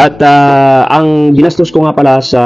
At ang ginastos ko nga pala sa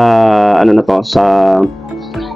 ano na to, sa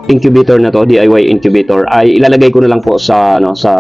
incubator na to, DIY incubator, ay ilalagay ko na lang po sa sa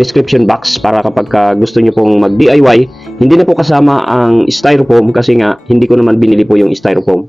description box para kapag gusto niyo pong mag DIY, hindi na po kasama ang styrofoam kasi nga hindi ko naman binili po yung styrofoam.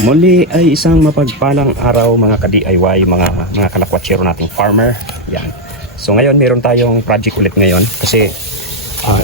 Muli ay isang mapagpalang araw mga ka-DIY, mga kalakwatsero nating farmer. Yan. So ngayon meron tayong project ulit ngayon kasi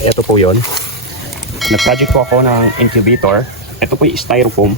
ito po yon. Nag-project po ako ng incubator. Ito po yung styrofoam.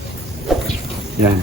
Yan.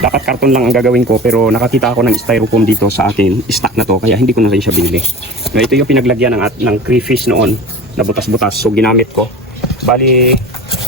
Dapat karton lang ang gagawin ko pero nakakita ako ng styrofoam dito sa akin. Stock na to kaya hindi ko na rin siya binili. No, ito yung pinaglagyan ng crayfish noon na butas-butas. So ginamit ko. Bali,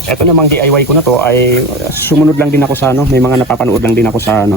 eto namang DIY ko na to ay sumunod lang din ako sa may mga napapanood lang din ako sa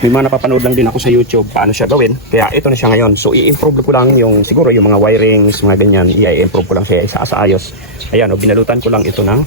may mga napapanood lang din ako sa YouTube paano siya gawin. Kaya ito na siya ngayon. So i-improve ko lang yung siguro yung mga wirings, mga ganyan, i-improve ko lang siya sa ayos. Ayan, binalutan ko lang ito ng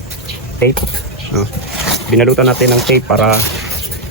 tape. Binalutan natin ng tape para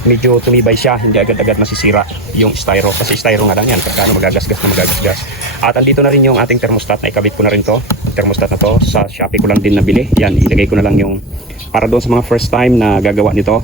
medyo tumibay siya, hindi agad-agad masisira yung styro. Kasi styro nga lang yan, pagkano magagasgas na magagasgas. At andito na rin yung ating thermostat, na ikabit ko na rin to. Thermostat na to, sa Shopee ko lang din nabili. Yan, ilagay ko na lang yung, para doon sa mga first time na gagawa nito,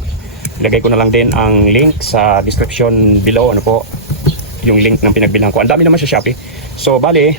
ilagay ko na lang din ang link sa description below, ano po, yung link ng pinagbilang ko. Ang dami naman sa Shopee. So, bali,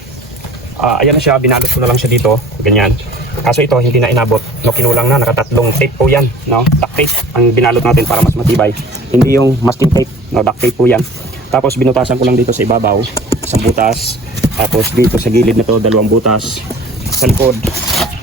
ayan na siya, binalot ko na lang siya dito, ganyan. Kaso ito, hindi na inabot, no, kinulang na, nakatatlong tape po yan, no, duct tape, ang binalot natin para mas matibay. Hindi yung masking tape, no, duct tape po yan. Tapos binutasan ko lang dito sa ibabaw, isang butas, tapos dito sa gilid na to, dalawang butas, sa likod,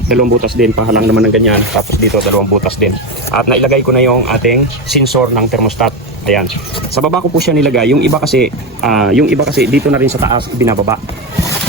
dalawang butas din, pahalang naman ng ganyan, tapos dito, dalawang butas din. At nailagay ko na yung ating sensor ng thermostat, ayan. Sa baba ko po siya nilagay, yung iba kasi dito na rin sa taas, binababa.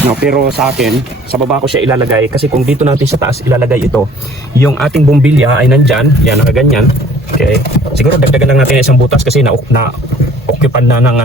No, pero sa akin, sa baba ko siya ilalagay kasi kung dito natin sa taas ilalagay ito, yung ating bumbilya ay nandyan, yan, nakaganyan. Okay. Siguro dagdagan lang natin isang butas kasi na-occupy na ng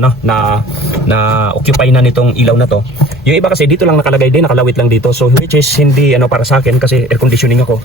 na-occupy na nitong ilaw na to. Yung iba kasi dito lang nakalagay din, nakalawit lang dito. So which is hindi para sa akin kasi air conditioning ako.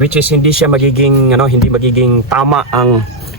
Which is hindi siya magiging hindi magiging tama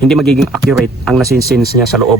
hindi magiging accurate ang nasinsense niya sa loob.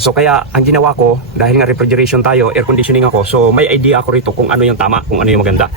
So kaya ang ginawa ko, dahil nga refrigeration tayo, air conditioning ako, so may idea ako rito kung ano yung tama, kung ano yung maganda.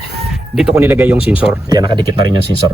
Dito ko nilagay yung sensor. Ayan, nakadikit na rin yung sensor.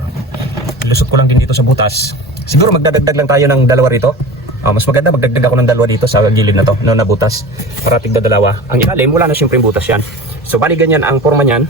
Lusot ko lang din dito sa butas. Siguro magdadagdag lang tayo ng dalawa rito. Mas maganda magdagdag ako ng dalawa dito sa gilid na to, na butas, para tigda dalawa. Ang ilalim, wala na siyempre yung butas yan. So bali ganyan ang forma niyan.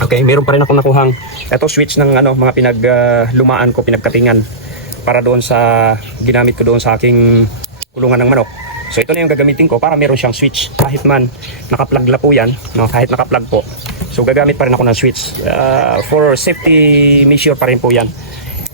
Okay, meron pa rin akong nakuhang ito switch ng mga pinaglumaan ko, pinagkatingan para doon sa ginamit ko doon sa aking kulungan ng manok. So ito na yung gagamitin ko para meron siyang switch. Kahit man naka-plug la po yan, no, kahit naka-plug po. So gagamit pa rin ako ng switch. For safety measure pa rin po yan.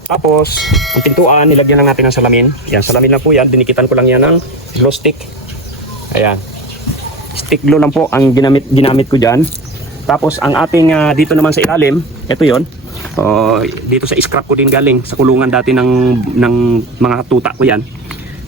Tapos, ang pintuan, nilagyan lang natin ng salamin. Yan, salamin lang po yan. Dinikitan ko lang yan ng glow stick. Ayan. Stick glue lang po ang ginamit ko dyan. Tapos, ang ating dito naman sa ilalim, ito yon. Dito sa scrap ko din galing. Sa kulungan dati ng mga tuta ko yan.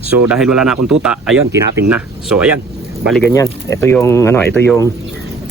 So dahil wala na akong tuta, ayun, kinating na. So ayan, bali ganyan. Ito yung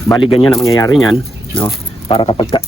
bali ganyan ang mangyayari niyan, no? Para kapag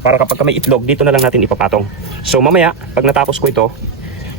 para kapag may itlog, dito na lang natin ipapatong. So mamaya, pag natapos ko ito,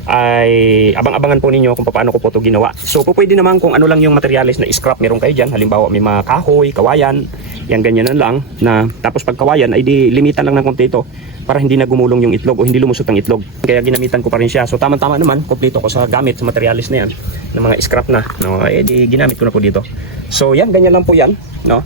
ay abang-abangan po ninyo kung paano ko po ito ginawa. So pwede naman kung ano lang yung materials na scrap meron kayo dyan. Halimbawa may mga kahoy, kawayan, yan ganyan lang na tapos pag kawayan ay di limitan lang ng konti ito para hindi na gumulong yung itlog o hindi lumusot ang itlog. Kaya ginamitan ko pa rin siya. So tama-tama naman, kompleto ko sa gamit sa materials na yan, ng mga scrap na, no, di ginamit ko na po dito. So yan, ganyan lang po yan, no.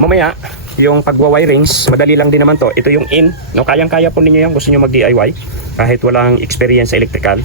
Mamaya, yung pagwa-wirings, madali lang din naman to. Ito yung in, no, kayang-kaya po ninyo yan, gusto niyo mag-DIY kahit walang experience sa electrical.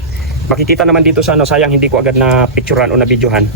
Makikita naman dito sa sayang hindi ko agad na picturean o na videohan.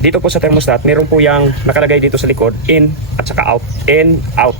Dito po sa thermostat, meron po yung nakalagay dito sa likod, in at saka out, in, out.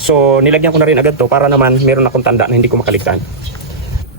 So nilagyan ko na rin agad to para naman meron akong tanda na hindi ko makaligtaan.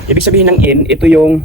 Ibig sabihin ng in, ito yung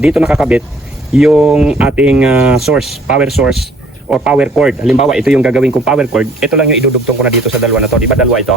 dito nakakabit yung ating source, power source or power cord. Halimbawa ito yung gagawin kong power cord. Ito lang yung idudugtong ko na dito sa dalawa na to. Di ba dalawa ito?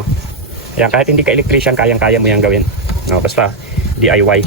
Ayan, kahit hindi ka electrician, kayang-kaya mo yan gawin. No, basta DIY.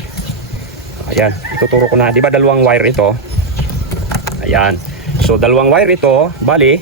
Ayan, ituturo ko na. Di ba dalawang wire ito? Ayan. So dalawang wire ito, bali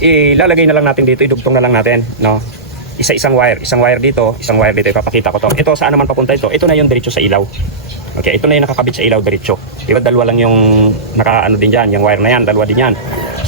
ilalagay na lang natin dito, idugtong na lang natin, no? Isang wire dito, ipapakita ko to. Ito saan naman papunta ito? Ito na yung diretso sa ilaw. Okay, ito na yung nakakabit sa ilaw diretso. Di ba dalawa lang yung nakaano din diyan, yung wire na yan, dalawa din yan.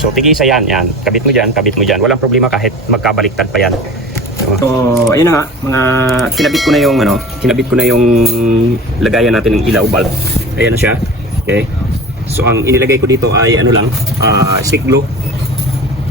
So tigisa yan. Kabit mo diyan. Walang problema kahit magkabaliktad pa yan. So, ayun na nga, kinabit ko na yung lagayan natin ng ilaw bulb. Ayan na siya. Okay. So ang inilagay ko dito ay stick glue.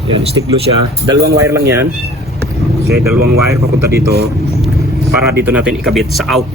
Yan, stick glue siya. Dalawang wire lang yan. Okay, dalawang wire papunta dito para dito natin ikabit sa out.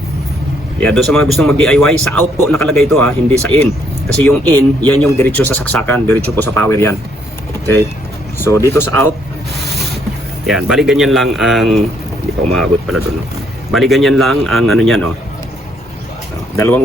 Yeah, doon sa mga gustong mag-DIY, sa out po nakalagay ito hindi sa in. Kasi yung in, yan yung diretso sa saksakan, diretso po sa power yan. Okay. So dito sa out, yan, bali ganyan lang ang, hindi pa umaabot pala doon. Bali ganyan lang ang niyan, dalawang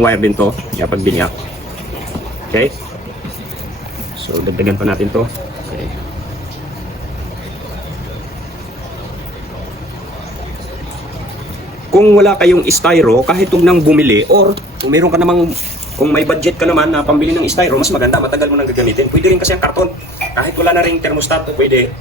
wire din to, pag binyak. Okay. So dagdagan pa natin to. Okay. Kung wala kayong styro, kahit huwag nang bumili, or kung meron ka namang, kung may budget ka naman na pambili ng styro, mas maganda, matagal mo nang gagamitin. Pwede rin kasi ang karton. Kahit wala na ring thermostat, pwede.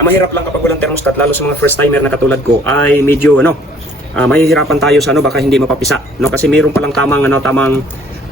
Ang mahirap lang kapag walang thermostat, lalo sa mga first timer na katulad ko, ay medyo mahihirapan tayo sa baka hindi mapapisa. Kasi meron palang tamang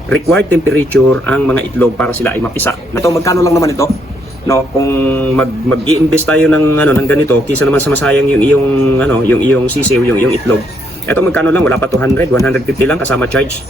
required temperature ang mga itlog para sila ay mapisa. Ito, magkano lang naman ito? Kung mag-i-invest tayo ng ganito, kisa naman sa masayang yung iyong sisiw, yung itlog. Ito magkano lang, wala pa 200, 150 lang kasama charge.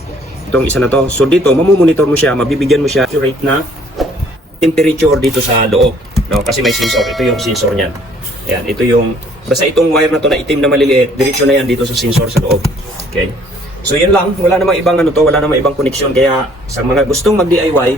Itong isa na to. So dito, mamumonitor mo siya, mabibigyan mo siya accurate na temperature dito sa loob. Kasi may sensor. Ito yung sensor niyan. Ayan, ito yung, basta itong wire na to na itim na maliliit, diretso na yan dito sa sensor sa loob. Okay. So yun lang, wala namang ibang wala namang ibang connection. Kaya sa mga gustong mag-DIY,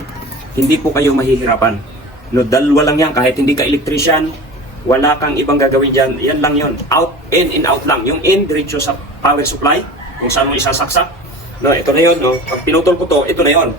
hindi po kayo mahihirapan. Dalawa lang yan, kahit hindi ka electrician, wala kang ibang gagawin dyan. Yan lang yun. Out, in out lang. Yung in, diretso sa power supply, kung saan mo isasaksak. Ito na yun. Pag pinutol ko to, ito na yun.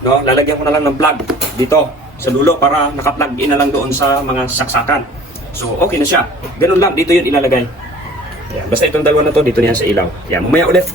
Lalagyan ko na lang ng plug dito sa dulo para naka-plug in na lang doon sa mga saksakan. So, okay na siya. Ganun lang. Dito yun ilalagay. Ayan. Basta itong dalawa na to, dito na yan sa ilaw. Ayan. Mamaya ulit.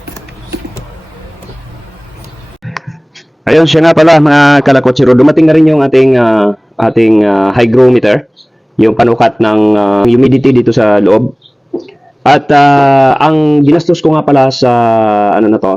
Ayun, siya nga pala mga kalakotsiro. Dumating na rin yung ating hygrometer. Yung panukat ng humidity dito sa loob. At ang ginastos ko nga pala sa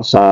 sa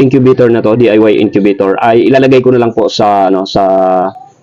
incubator na to, DIY incubator, ay ilalagay ko na lang po sa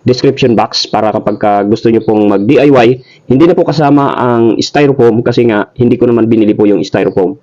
description box para kapag gusto niyo pong mag-DIY, hindi na po kasama ang styrofoam kasi nga hindi ko naman binili po yung styrofoam.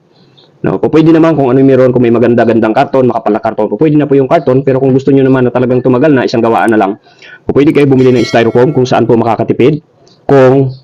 Pwede naman kung ano meron, kung may maganda-gandang karton, makapal na karton, pwede na po yung karton, pero kung gusto niyo naman na talagang tumagal na, isang gawaan na lang, pwede kayo bumili ng styrofoam kung saan po makakatipid. Kung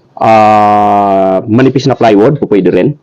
manipis na plywood, pwede rin.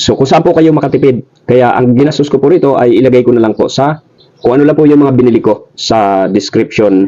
So kung saan po kayo makatipid. Kaya ang ginastos ko po rito ay ilagay ko na lang po sa kung ano lang po yung mga binili ko sa description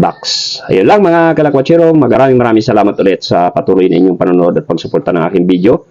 box. Ayun lang mga kalakwatsero, maraming salamat ulit sa patuloy na inyong panonood at pagsuporta ng aking video.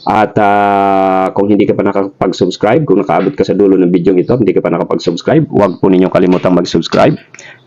At kung hindi ka pa nakapag-subscribe, kung nakaabot ka sa dulo ng video ito, hindi ka pa nakapag-subscribe, huwag po ninyong kalimutang mag-subscribe.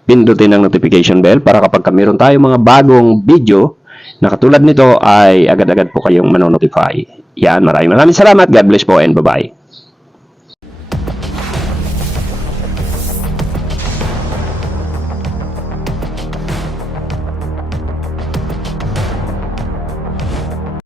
Pindutin ang notification bell para kapag meron tayong mga bagong video na katulad nito ay agad-agad po kayong manonotify. Yan, maraming salamat. God bless po and bye-bye.